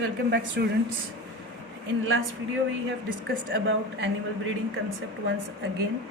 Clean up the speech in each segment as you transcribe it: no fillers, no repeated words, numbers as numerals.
Welcome back, students. In last video we have discussed about animal breeding concept once again,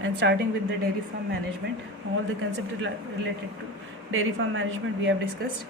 and starting with the dairy farm management. All the concepts related to dairy farm management we have discussed.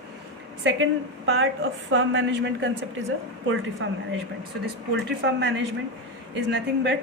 Second part of farm management concept is a poultry farm management. So this poultry farm management is nothing but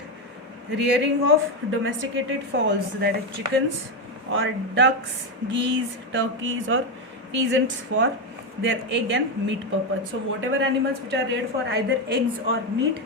rearing of domesticated fowls, that is chickens or ducks, geese, turkeys or pheasants for their egg and meat purpose. So whatever animals which are reared for either eggs or meat,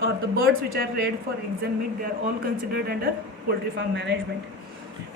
or the birds which are reared for eggs and meat, they are all considered under poultry farm management.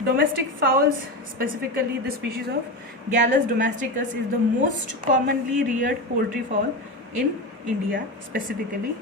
Domestic fowls, specifically the species of Gallus domesticus, is the most commonly reared poultry fowl in India specifically.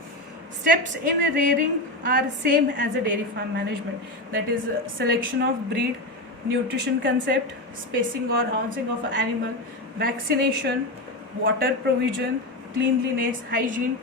Steps in rearing are same as a dairy farm management, that is selection of breed, nutrition concept, spacing or housing of an animal, vaccination, water provision, cleanliness, hygiene.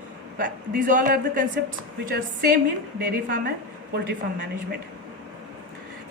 These all are the concepts which are same in dairy farm and poultry farm management.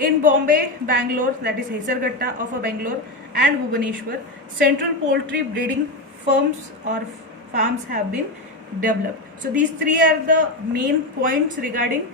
In Bombay, Bangalore, that is Hesarghatta of Bangalore, and Bhubaneswar, central poultry breeding firms or farms have been developed. So these three are the main points regarding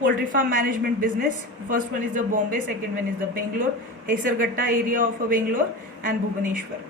poultry farm management business. First one is the Bombay, second one is the Bangalore, Hesarghatta area of Bangalore, and Bhubaneswar.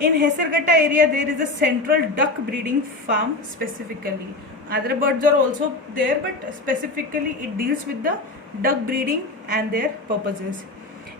In Hesarghatta area, there is a central duck breeding farm specifically. Other birds are also there, but specifically it deals with the duck breeding and their purposes.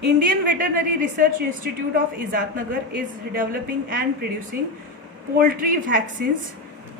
Indian Veterinary Research Institute of Izatnagar is developing and producing poultry vaccines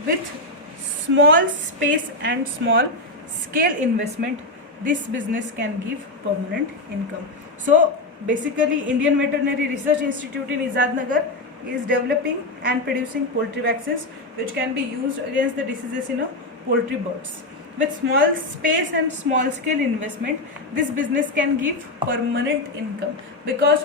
with small space and small scale investment. This business can give permanent income. So basically, Indian Veterinary Research Institute in Izatnagar is developing and producing poultry vaccines which can be used against the diseases in poultry birds. With small space and small scale investment, this business can give permanent income, because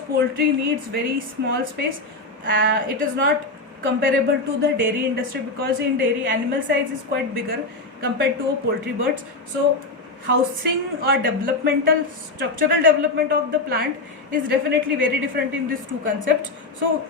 poultry needs very small space. It is not comparable to the dairy industry, because in dairy animal size is quite bigger compared to poultry birds. So housing or developmental structural development of the plant is definitely very different in these two concepts. So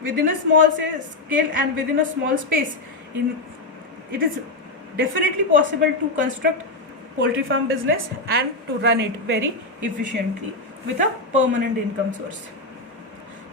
within a small scale and within a small space, it is definitely possible to construct poultry farm business and to run it very efficiently with a permanent income source.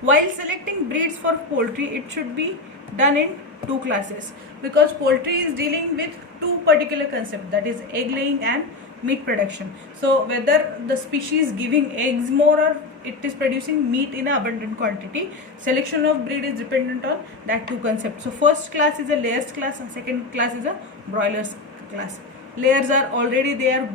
While selecting breeds for poultry, it should be done in two classes, because poultry is dealing with two particular concepts, that is egg laying and meat production. So whether the species giving eggs more or it is producing meat in abundant quantity, selection of breed is dependent on that two concepts. So first class is a layers class and second class is a broilers class. Layers are already there,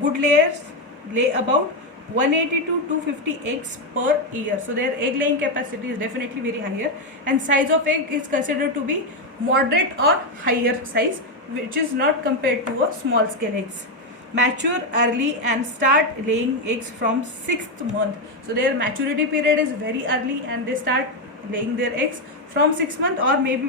good layers lay about 180 to 250 eggs per year. So their egg laying capacity is definitely very higher, and size of egg is considered to be moderate or higher size, which is not compared to a small scale eggs. Mature early and start laying eggs from 6th month. So their maturity period is very early and they start laying their eggs from 6th month or maybe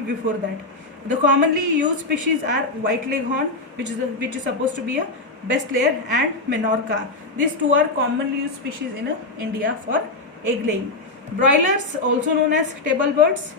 before that. The commonly used species are white leghorn, which is supposed to be a best layer, and Menorca. These two are commonly used species in India for egg laying. Broilers, also known as table birds,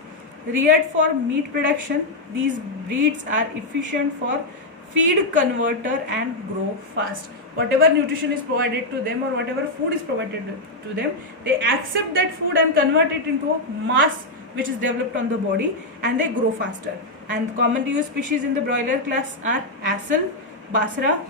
reared for meat production. These breeds are efficient for feed converter and grow fast. Whatever nutrition is provided to them or whatever food is provided to them, they accept that food and convert it into a mass which is developed on the body, and they grow faster. And commonly used species in the broiler class are Assal, Basra,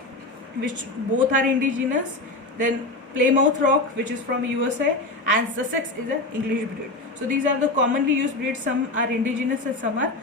which both are indigenous, then Plymouth Rock, which is from USA, and Sussex is an English breed. So these are the commonly used breeds. Some are indigenous and some are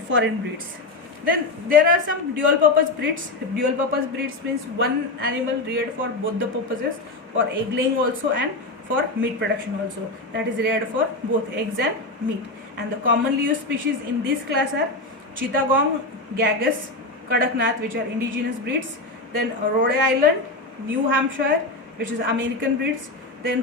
foreign breeds. Then there are some dual purpose breeds. Dual purpose breeds means one animal reared for both the purposes, for egg laying also and for meat production also, that is reared for both eggs and meat. And the commonly used species in this class are Chittagong, Gagus, Kadaknath, which are indigenous breeds, then Rhode Island, New Hampshire, which is American breeds, then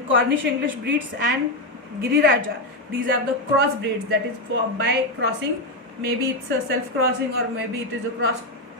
Cornish English breeds, and Giriraja. These are the cross breeds, that is for by crossing. Maybe it's a self-crossing or maybe it is a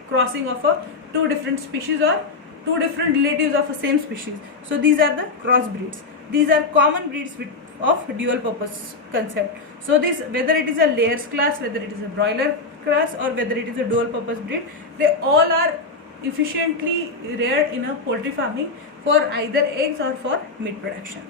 crossing of two different species or two different relatives of a same species. So these are the cross breeds. These are common breeds of dual purpose concept. So this, whether it is a layers class, whether it is a broiler class, or whether it is a dual purpose breed, they all are efficiently reared in a poultry farming for either eggs or for meat production.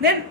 Then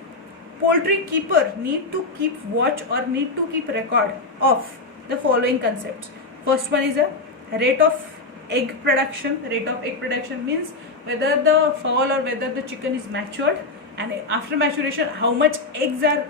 poultry keeper need to keep watch or need to keep record of the following concepts. First one is a rate of egg production. Rate of egg production means whether the fowl or whether the chicken is matured, and after maturation how much eggs are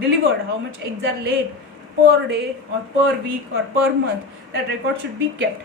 delivered, how much eggs are laid per day or per week or per month. That record should be kept.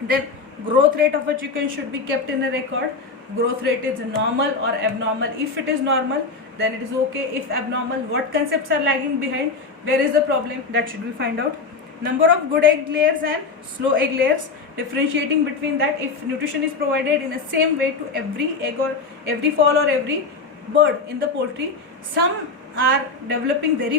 Then growth rate of a chicken should be kept in a record. Growth rate is normal or abnormal. If it is normal, then it is okay. If abnormal, what concepts are lagging behind, where is the problem, that should be find out. Number of good egg layers and slow egg layers, differentiating between that. If nutrition is provided in the same way to every egg or every fowl or every bird in the poultry, some are developing very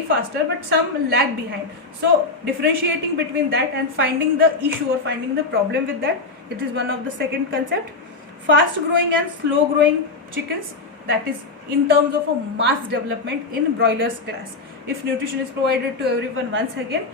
faster but some lag behind. So differentiating between that and finding the issue or finding the problem with that, it is one of the second concept. Fast growing and slow growing chickens, that is in terms of a mass development in broilers class. If nutrition is provided to everyone, once again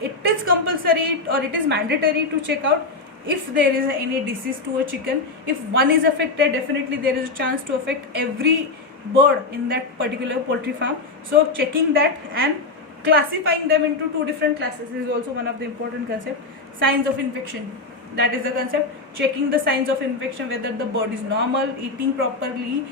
it is compulsory or it is mandatory to check out if there is any disease to a chicken. If one is affected, definitely there is a chance to affect every bird in that particular poultry farm. So checking that and classifying them into two different classes is also one of the important concept. Signs of infection, that is the concept. Checking the signs of infection, whether the bird is normal, eating properly,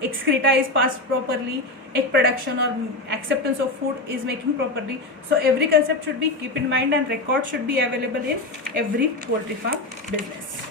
excreta is passed properly, egg production or acceptance of food is making properly. So every concept should be keep in mind and record should be available in every poultry farm business.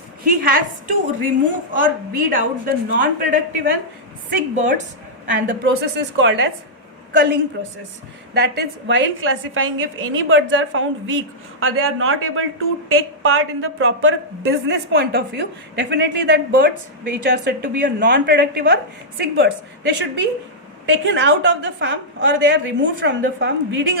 He has to remove or weed out the non-productive and sick birds, and the process is called as culling process. That is, while classifying, if any birds are found weak or they are not able to take part in the proper business point of view, definitely that birds which are said to be a non-productive or sick birds, they should be taken out of the farm or they are removed from the farm. Weeding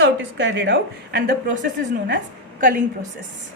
out is carried out and the process is known as culling process.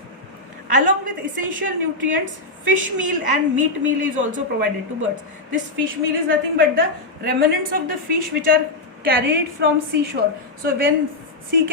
Along with essential nutrients, fish meal and meat meal is also provided to birds. This fish meal is nothing but the remnants of the fish which are carried from seashore. So when fish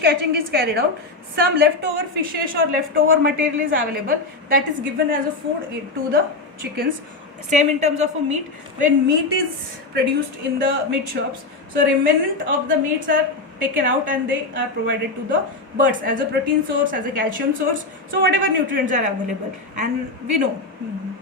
catching is carried out, some leftover fishes or leftover material is available, that is given as a food to the chickens. Same in terms of a meat. When meat is produced in the meat shops, so remnant of the meats are taken out and they are provided to the birds as a protein source, as a calcium source. So whatever nutrients are available, and we know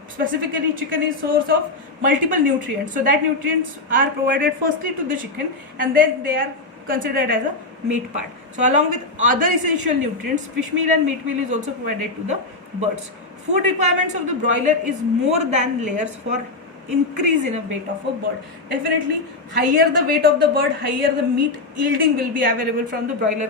specifically chicken is source of multiple nutrients, so that nutrients are provided firstly to the chicken and then they are considered as a meat part. So along with other essential nutrients, fish meal and meat meal is also provided to the birds. Food requirements of the broiler is more than layers for increase in a weight of a bird. Definitely higher the weight of the bird, higher the meat yielding will be available from the broiler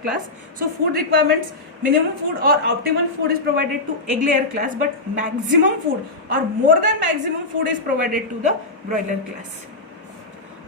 class. So food requirements, minimum food or optimal food is provided to egg layer class, but maximum food or more than maximum food is provided to the broiler class.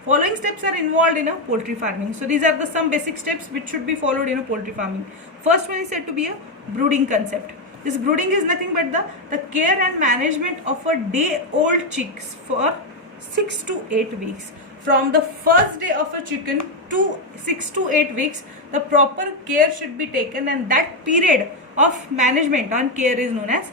Following steps are involved in a poultry farming. So these are the some basic steps which should be followed in a poultry farming. First one is said to be a brooding concept. This brooding is nothing but the care and management of a day-old chicks for 6 to 8 weeks. From the first day of a chicken to 6 to 8 weeks, the proper care should be taken, and that period of management and care is known as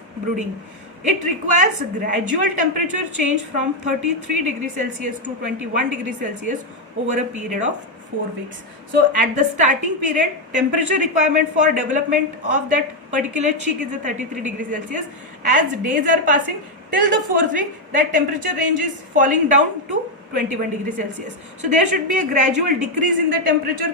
brooding. It requires gradual temperature change from 33 degrees Celsius to 21 degrees Celsius over a period of 4 weeks. So at the starting period, temperature requirement for development of that particular chick is a 33 degrees Celsius. As days are passing till the 4th week, that temperature range is falling down to 21 degrees Celsius. So there should be a gradual decrease in the temperature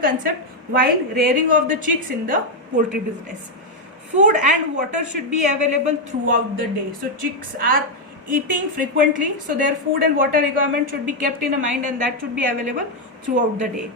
concept while rearing of the chicks in the poultry business. Food and water should be available throughout the day. So chicks are eating frequently, so their food and water requirement should be kept in mind, and that should be available throughout the day.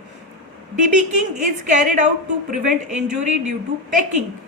Debeaking is carried out to prevent injury due to pecking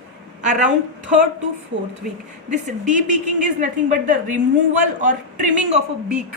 around 3rd to 4th week. This debeaking is nothing but the removal or trimming of a beak.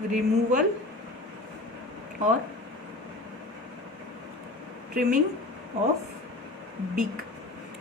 Removal or trimming of beak.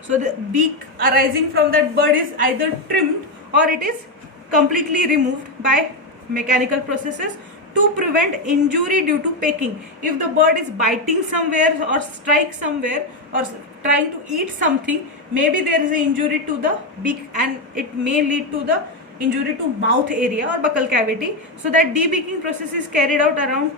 So the beak arising from that bird is either trimmed or it is completely removed by mechanical processes to prevent injury due to pecking. If the bird is biting somewhere or strike somewhere or trying to eat something, maybe there is an injury to the beak and it may lead to the injury to mouth area or buccal cavity. So that debeaking process is carried out around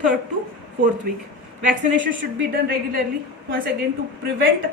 3rd to 4th week. Vaccination should be done regularly, once again, to prevent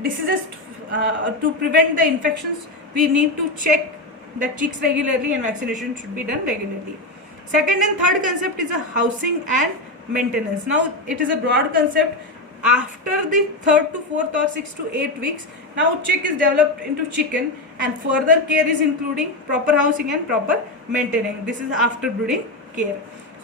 diseases, to prevent the infections. We need to check the chicks regularly and vaccination should be done regularly. Second and third concept is a housing and maintenance. Now it is a broad concept. After the 3rd to 4th or 6 to 8 weeks, now chick is developed into chicken and further care is including proper housing and proper maintenance. This is after brooding care.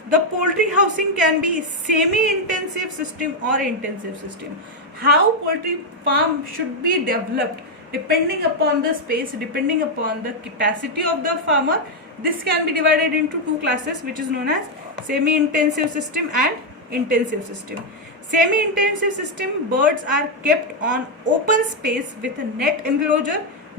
The poultry housing can be semi-intensive system or intensive system. How poultry farm should be developed depending upon the space, depending upon the capacity of the farmer. This can be divided into 2 classes, which is known as semi-intensive system and intensive system. Semi-intensive system, birds are kept on open space with a net enclosure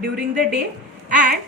during the day and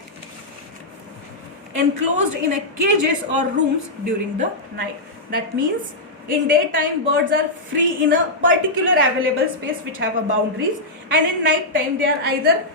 enclosed in a cages or rooms during the night. That means in daytime birds are free in a particular available space which have a boundaries, and in night time they are either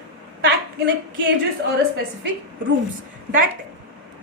packed in a cages or a specific rooms. That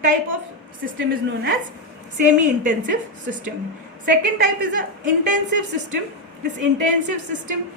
type of system is known as semi-intensive system. Second type is an intensive system. This intensive system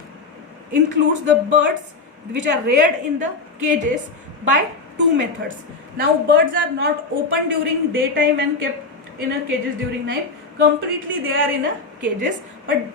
includes the birds which are reared in the cages by 2 methods. Now birds are not open during daytime and kept in a cages during night. Completely they are in a cages, but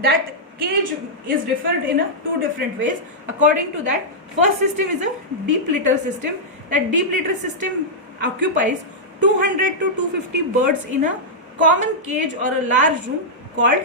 that cage is referred in a 2 different ways. According to that, first system is a deep litter system. That deep litter system occupies 200 to 250 birds in a common cage or a large room called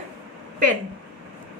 pen.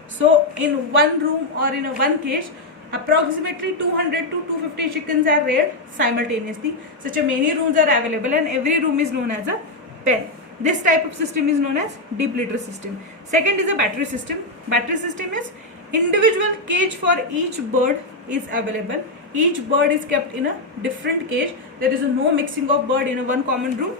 So in one room or in a one cage, approximately 200 to 250 chickens are reared simultaneously. Such a many rooms are available and every room is known as a pen. This type of system is known as deep litter system. Second is a battery system. Battery system is individual cage for each bird is available. Each bird is kept in a different cage. There is no mixing of bird in a one common room.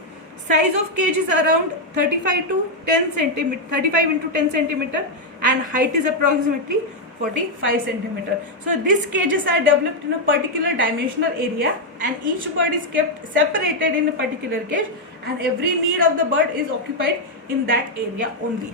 Size of cage is around 35 to 10 centimeter, 35 into 10 centimeter, and height is approximately 45 centimeter. So these cages are developed in a particular dimensional area and each bird is kept separated in a particular cage and every need of the bird is occupied in that area only.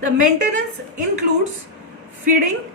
The maintenance includes feeding,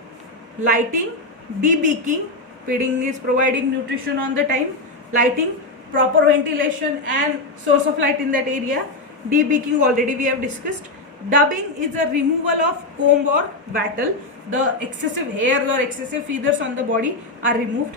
lighting, debeaking. Feeding is providing nutrition on the time, lighting, proper ventilation and source of light in that area. Debeaking already we have discussed. Dubbing is a removal of comb or wattle. The excessive hairs or excessive feathers on the body are removed.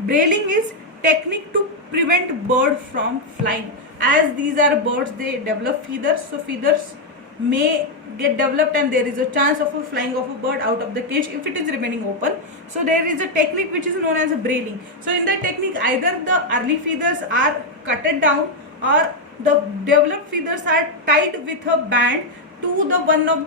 Brailing is technique to prevent bird from flying. As these are birds, they develop feathers, so feathers may get developed and there is a chance of a flying of a bird out of the cage if it is remaining open. So there is a technique which is known as a brailing. So in that technique, either the early feathers are cutted down or the developed feathers are tied with a band to the one of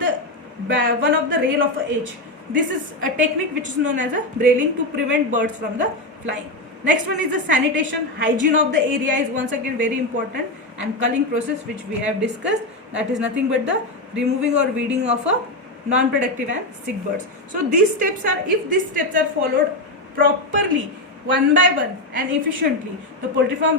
the rail of a edge. This is a technique which is known as a brailing to prevent birds from the flying. Next one is the sanitation. Hygiene of the area is once again very important, and culling process which we have discussed, that is nothing but the removing or weeding of a non-productive and sick birds. So these steps are, if these steps are followed properly, one by one and efficiently, the poultry farm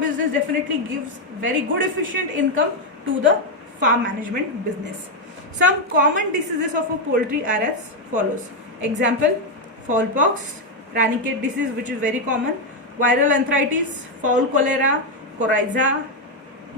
business definitely gives very good efficient income to the farm management business. Some common diseases of a poultry are as follows. Example, fowl pox, ranicate disease which is very common, viral arthritis, fowl cholera, coryza,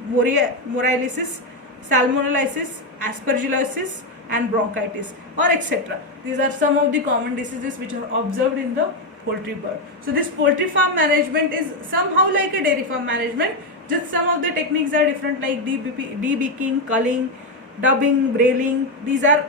morellosis, salmonellosis, aspergillosis and bronchitis or etc. These are some of the common diseases which are observed in the poultry bird. So this poultry farm management is somehow like a dairy farm management, just some of the techniques are different, like debeaking, culling, dubbing, brailing. These are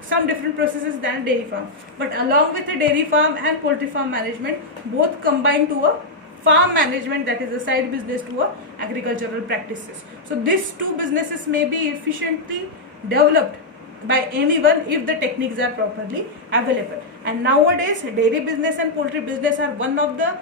some different processes than dairy farm, but along with the dairy farm and poultry farm management, both combine to a farm management, that is a side business to a agricultural practices. So these two businesses may be efficiently developed by anyone if the techniques are properly available. And nowadays dairy business and poultry business are one of the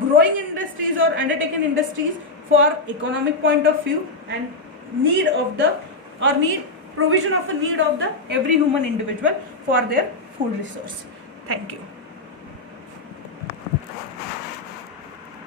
growing industries or undertaken industries for economic point of view and need of the or need provision of a need of the every human individual for their food resource. Thank you.